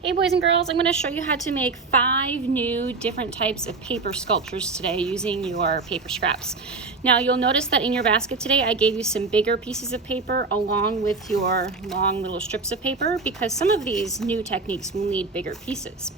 Hey boys and girls, I'm going to show you how to make 5 new different types of paper sculptures today using your paper scraps. Now you'll notice that in your basket today I gave you some bigger pieces of paper along with your long little strips of paper because some of these new techniques will need bigger pieces.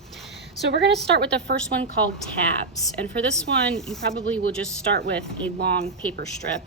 So we're going to start with the first one called tabs, and for this one you probably will just start with a long paper strip.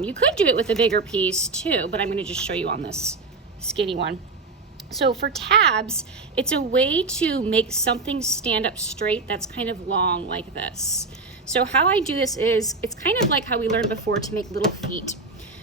You could do it with a bigger piece too, but I'm going to just show you on this skinny one. So for tabs, it's a way to make something stand up straight that's kind of long like this. So how I do this is, it's kind of like how we learned before to make little feet.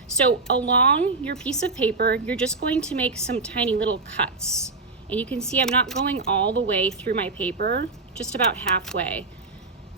So along your piece of paper, you're just going to make some tiny little cuts. And you can see I'm not going all the way through my paper, just about halfway.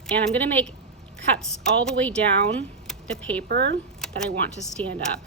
And I'm gonna make cuts all the way down the paper that I want to stand up.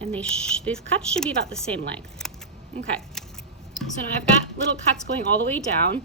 And these cuts should be about the same length. Okay, so now I've got little cuts going all the way down,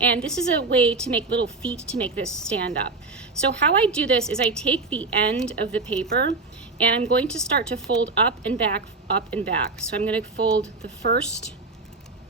and this is a way to make little feet to make this stand up. So how I do this is I take the end of the paper and I'm going to start to fold up and back, up and back. So I'm going to fold the first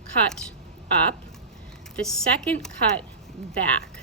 cut up, the second cut back,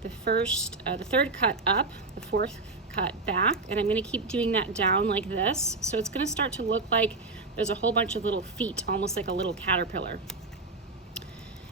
the third cut up, the fourth cut back, and I'm going to keep doing that down like this. So it's going to start to look like there's a whole bunch of little feet, almost like a little caterpillar.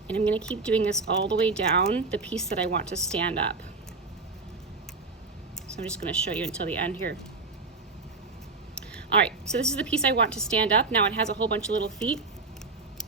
And I'm going to keep doing this all the way down the piece that I want to stand up. So I'm just going to show you until the end here. All right, so this is the piece I want to stand up. Now it has a whole bunch of little feet.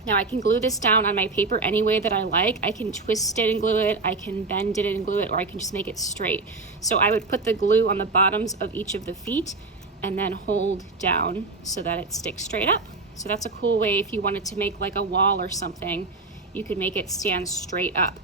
Now I can glue this down on my paper any way that I like. I can twist it and glue it, I can bend it and glue it, or I can just make it straight. So I would put the glue on the bottoms of each of the feet and then hold down so that it sticks straight up. So that's a cool way if you wanted to make like a wall or something, you could make it stand straight up.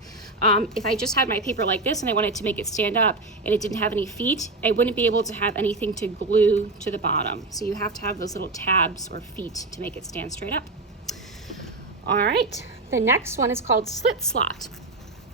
If I just had my paper like this and I wanted to make it stand up and it didn't have any feet, I wouldn't be able to have anything to glue to the bottom. So you have to have those little tabs or feet to make it stand straight up. All right, the next one is called slit slot.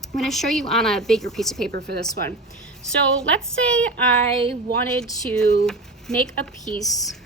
I'm going to show you on a bigger piece of paper for this one. So let's say I wanted to make a piece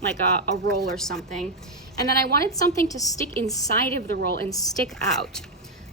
like a roll or something, and then I wanted something to stick inside of the roll and stick out.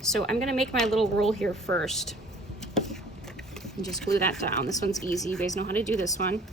So I'm going to make my little roll here first and just glue that down. This one's easy. You guys know how to do this one.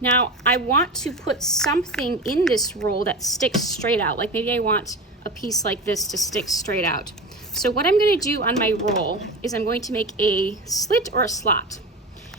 Now I want to put something in this roll that sticks straight out. Like maybe I want a piece like this to stick straight out. So what I'm going to do on my roll is I'm going to make a slit or a slot.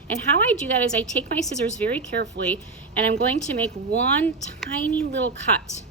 And how I do that is I take my scissors very carefully and I'm going to make one tiny little cut.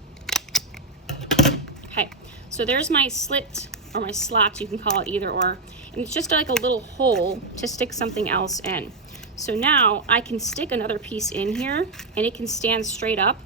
Okay, so there's my slit or my slot, you can call it either or. And it's just like a little hole to stick something else in. So now I can stick another piece in here and it can stand straight up,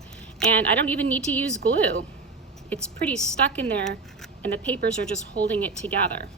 and I don't even need to use glue. It's pretty stuck in there and the papers are just holding it together.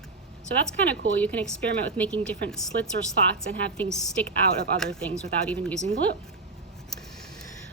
So that's kind of cool. You can experiment with making different slits or slots and have things stick out of other things without even using glue.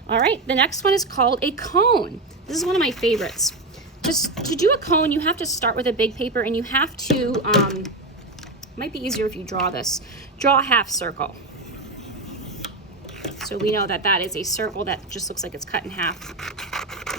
All right, the next one is called a cone. This is one of my favorites. To do a cone, you have to start with a big paper and you have to, might be easier if you draw this. Draw a half circle. So we know that that is a circle that just looks like it's cut in half.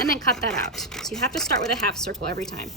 And then cut that out. So you have to start with a half circle every time.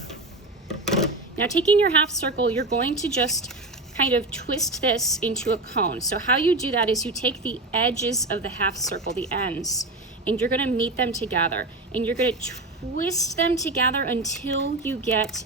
Now taking your half circle, you're going to just kind of twist this into a cone. So how you do that is you take the edges of the half circle, the ends, and you're going to meet them together. And you're going to twist them together until you get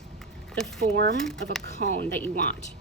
the form of a cone that you want.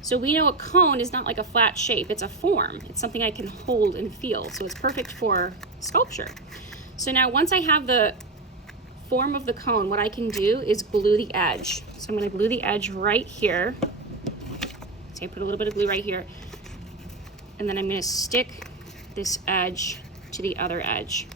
So we know a cone is not like a flat shape, it's a form. It's something I can hold and feel, so it's perfect for sculpture. So now once I have the form of the cone, what I can do is glue the edge. So I'm going to glue the edge right here. So I put a little bit of glue right here. And then I'm going to stick this edge to the other edge.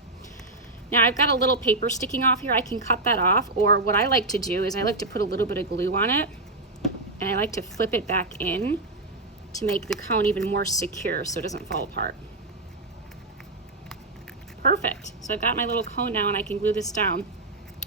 Now I've got a little paper sticking off here. I can cut that off, or what I like to do is I like to put a little bit of glue on it. And I like to flip it back in to make the cone even more secure so it doesn't fall apart. Perfect. So I've got my little cone now and I can glue this down.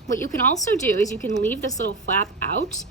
What you can also do is you can leave this little flap out,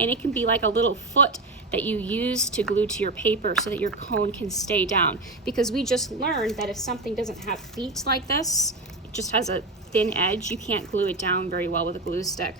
and it can be like a little foot that you use to glue to your paper so that your cone can stay down. Because we just learned that if something doesn't have feet like this, just has a thin edge, you can't glue it down very well with a glue stick.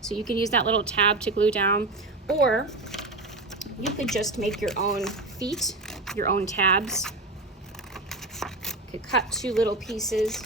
So you can use that little tab to glue down, or you could just make your own feet, your own tabs. You could cut 2 little pieces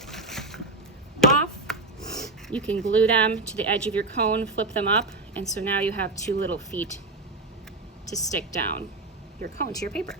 off. You can glue them to the edge of your cone, flip them up, and so now you have 2 little feet to stick down your cone to your paper.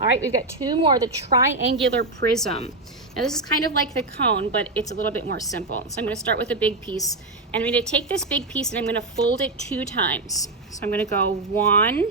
All right, we've got 2 more, the triangular prism. Now this is kind of like the cone, but it's a little bit more simple. So I'm gonna start with a big piece, and I'm gonna take this big piece and I'm gonna fold it 2 times. So I'm gonna go 1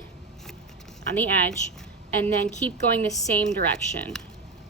on the edge, and then keep going the same direction,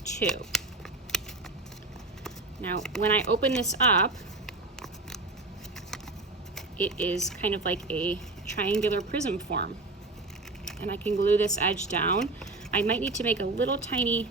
2. Now, when I open this up, it is kind of like a triangular prism form. And I can glue this edge down. I might need to make a little tiny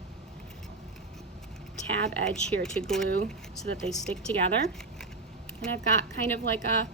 tab edge here to glue so that they stick together. And I've got kind of like a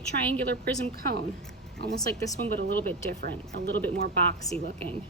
triangular prism cone, almost like this one, but a little bit different, a little bit more boxy looking.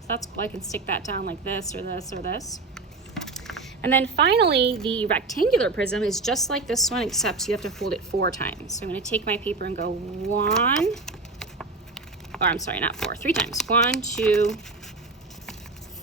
So that's cool. I can stick that down like this or this or this. And then finally, the rectangular prism is just like this one, except you have to fold it 4 times. So I'm going to take my paper and go 1, or I'm sorry, not 4, 3 times. 1, 2,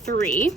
3,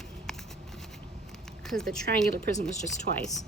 because the triangular prism was just twice.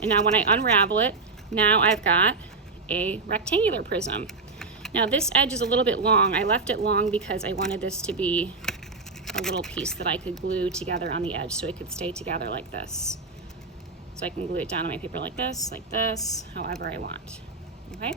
And now when I unravel it, now I've got a rectangular prism. Now this edge is a little bit long. I left it long because I wanted this to be a little piece that I could glue together on the edge so it could stay together like this. So I can glue it down on my paper like this, however I want. Okay,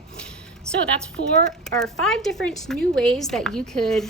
so that's 4 or 5 different new ways that you could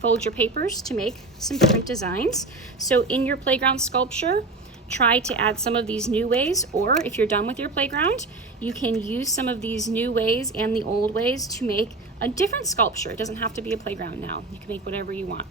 fold your papers to make some different designs. So in your playground sculpture, try to add some of these new ways, or if you're done with your playground, you can use some of these new ways and the old ways to make a different sculpture. It doesn't have to be a playground now. You can make whatever you want.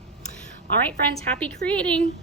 All right, friends, happy creating.